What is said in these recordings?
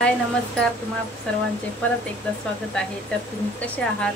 हाय नमस्कार, तुम्हा सर्वांचे परत एकदा स्वागत आहे। तर तुम्ही कसे आहात?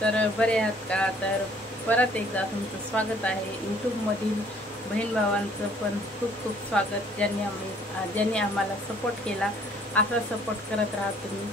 तर बरे आहात का? तर परत एकदा तुमचं स्वागत आहे। यूट्यूबमधील बहीण भावांचं पण खूप खूप स्वागत, ज्यांनी आम्हाला सपोर्ट केला। असा सपोर्ट करत राहा तुम्ही।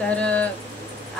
तर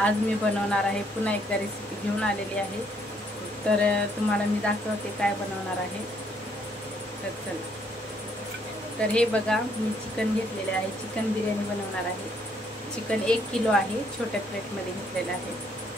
आज मी बनवणार आहे, पुन्हा एकदा रेसिपी घेऊन आलेली आहे। तर तुम्हाला मी दाखवते काय बनवणार आहे। तर चला, तर हे बघा, मी चिकन घेतलेले आहे। चिकन बिर्याणी बनवणार आहे। चिकन 1 किलो आहे, छोट्या प्लेटमध्ये घेतलेलं आहे।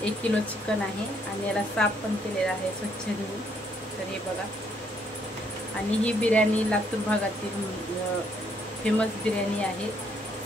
1 किलो चिकन आहे आणि याला साफ पण केलेला आहे स्वच्छ धुवून। तर हे बघा, आणि ही बिर्याणी लातूर भागातील फेमस बिर्याणी आहे।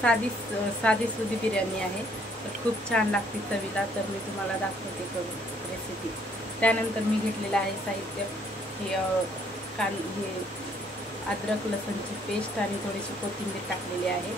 साधी सुधी बिर्याणी आहे, तर खूप छान लागते चवीला। तर मी तुम्हाला दाखवते करून रेसिपी। त्यानंतर मी घेतलेलं आहे साहित्य, हे अद्रक लसूणची पेस्ट आणि थोडीशी कोथिंबीर टाकलेली आहे।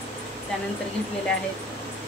त्यानंतर घेतलेले आहेत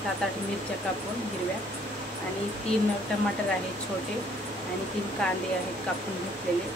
7-8 मिरच्या कापून हिरव्या, आणि 3 टमाटर आहेत छोटे, आणि 3 कांदे आहेत कापून घेतलेले।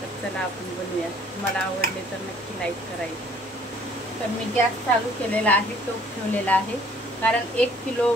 तर चला आपण बनवूया। तुम्हाला आवडले तर नक्की लाईक करायचं। तर मी गॅस चालू केलेला आहे, टोप ठेवलेला आहे, कारण 1 किलो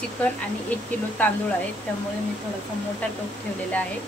चिकन आणि 1 किलो तांदूळ आहेत, त्यामुळे मी थोडासा मोठा टोप ठेवलेला आहे।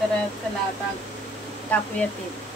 तर चला आता टाकूया तेल।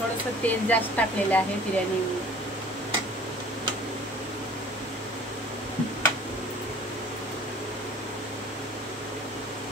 थोडंसं तेल जास्त टाकलेलं आहे बिर्याणी।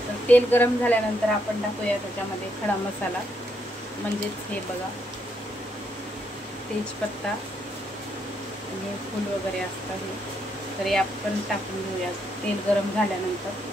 तर तेल गरम झाल्यानंतर आपण टाकूया त्याच्यामध्ये खडा मसाला, म्हणजेच हे बघा, तेजपत्ता आणि फूल वगैरे असतं हे। तर हे आपण टाकून घेऊया तेल गरम झाल्यानंतर।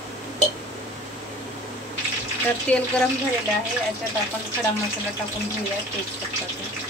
तर तेल गरम झालेलं आहे, याच्यात आपण खडा मसाला टाकून घेऊया तेजपत्ताचा।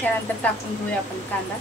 त्यानंतर टाकून घेऊया आपण कांदा।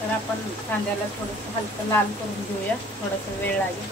तर आपण कांद्याला थोडंसं हलकं लाल करून घेऊया, थोडासा वेळ लागेल।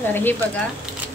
तर हे बघा,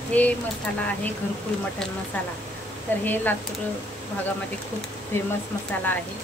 हे मसाला आहे घरकुल मटण मसाला। तर हे लातूर भागामध्ये खूप फेमस मसाला आहे।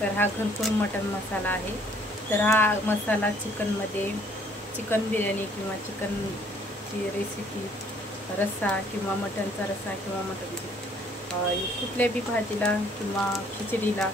तर हा घरकुल मटण मसाला आहे। तर हा मसाला चिकन बिर्याणी किंवा चिकनची रेसिपी, रस्सा किंवा मटणचा रस्सा किंवा कुठल्या बी भाजीला किंवा खिचडीला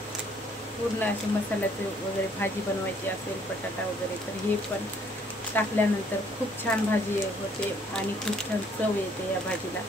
पूर्ण असे मसाल्याचे वगैरे भाजी बनवायची असेल, बटाटा वगैरे, तर हे पण टाकल्यानंतर खूप छान भाजी होते आणि खूप छान चव येते या भाजीला।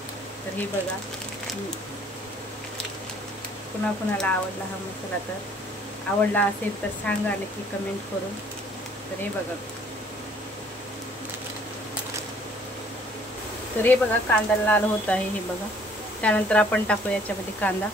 तर हे बघा, कुणाला आवडला हा मसाला, तर आवडला असेल तर सांगा नक्की कमेंट करून। तर हे बघा, कांदा लाल होत आहे, हे बघा। त्यानंतर आपण टाकूया याच्यामध्ये कांदा,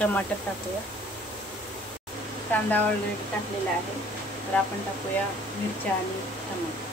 टमाटर टाकूया। कांदा ऑलरेडी टाकलेला आहे, तर आपण टाकूया मिरच्या आणि टमाटर।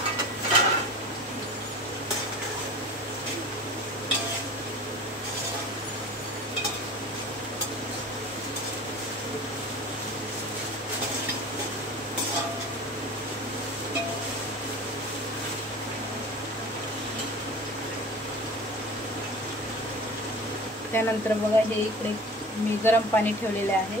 त्यानंतर बघा, हे इकडे मी गरम पाणी ठेवलेले आहे,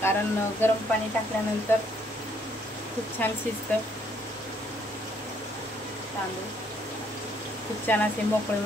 कारण गरम पाणी टाकल्यानंतर खूप छान शिजतं तांदूळ, खूप छान असे मोकळं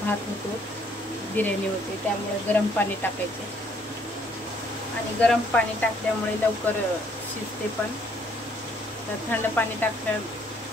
भात होतो, बिर्याणी होते। त्यामुळे गरम पाणी टाकायचे, आणि गरम पाणी टाकल्यामुळे लवकर शिजते पण। तर थंड पाणी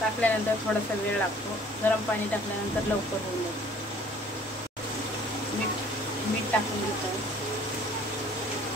टाकल्यानंतर थोडासा वेळ लागतो. गरम पाणी टाकल्यानंतर लवकर होऊन जातं. मीठ टाकून घेतो.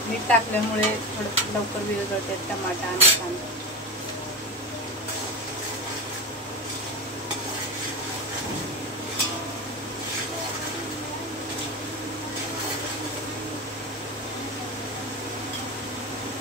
मीठ टाकल्यामुळे थोडं लवकर विरघळते टमाटा आणि कांदा.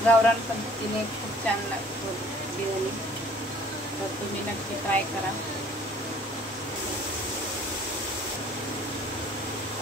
गावरान पद्धतीने खूप छान लागतो बिर्याणी. तर तुम्ही नक्की ट्राय करा.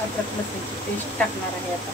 अद्रक लसूणची पेस्ट टाकणार आहे आता.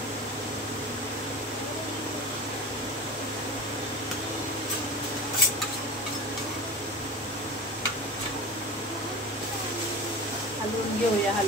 हलवून घेऊया.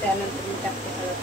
त्यानंतर मी टाकते हळद.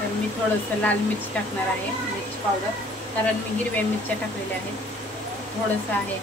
तर मी थोडंसं लाल मिर्च टाकणार आहे, मिरची पावडर, कारण मी हिरव्या मिरच्या टाकलेल्या आहेत. थोडंसं आहे.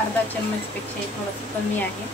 अर्धा चम्मचपेक्षा थोडंसं कमी आहे.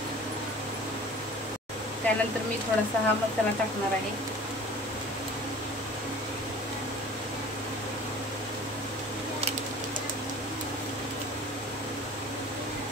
त्यानंतर मी थोडासा हा मसाला टाकणार आहे.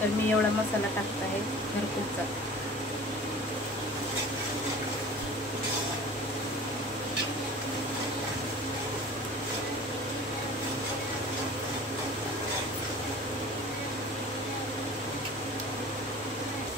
तर मी एवढा मसाला टाकत आहे घरगुतीचा.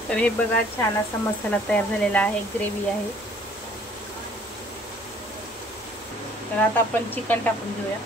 तर हे बघा, छान असा मसाला तयार झालेला आहे, ग्रेव्ही आहे. तर आता आपण चिकन टाकून घेऊया.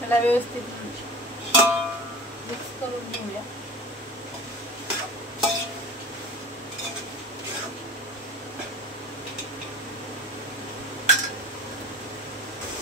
त्याला व्यवस्थित मिक्स करून घेऊया.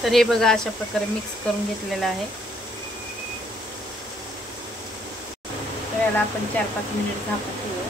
तर हे बघा, अशा प्रकारे मिक्स करून घेतलेलं आहे. तर याला आपण 4-5 मिनिट झाकून ठेवूया.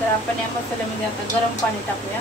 तर आपण या मसाल्यामध्ये आता गरम पाणी टाकूया.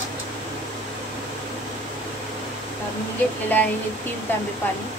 तर मी घेतलेलं आहे हे 3 तांबे पाणी.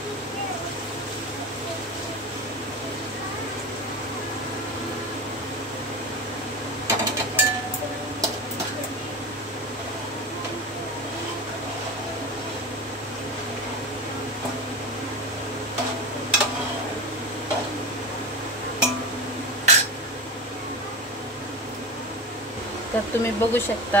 तर तुम्ही बघू शकता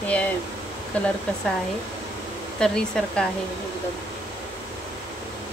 हे कलर कसा आहे, तर्रीसारखा आहे एकदम.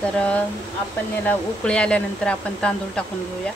तर आपण याला उकळी आल्यानंतर आपण तांदूळ टाकून घेऊया.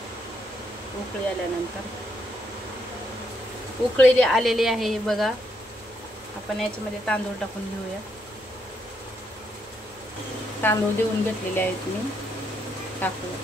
उकळी आल्यानंतर उकळी आलेली आहे हे बघा, आपण याच्यामध्ये तांदूळ टाकून घेऊया. तांदूळ देऊन घेतलेले आहेत मी, टाकूया.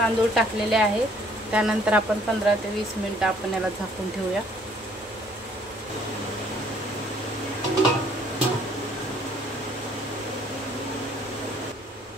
तांदूळ टाकलेले आहेत. त्यानंतर आपण 15 ते 20 मिनिटं आपण याला झाकून ठेवूया.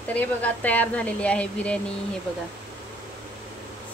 तर हे बघा तयार झालेली आहे बिर्याणी. हे बघा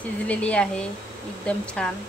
शिजलेली आहे एकदम छान.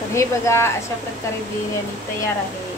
तर हे बघा अशा प्रकारे बिर्याणी तयार आहे.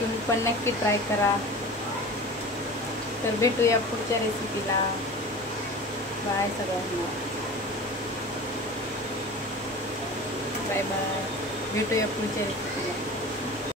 तुम्ही पण नक्की ट्राय करा. तर भेटूया पुढच्या रेसिपीला. बाय सगळ्यांना. Bye bye. भेटूया पुढच्या रेसिपीला.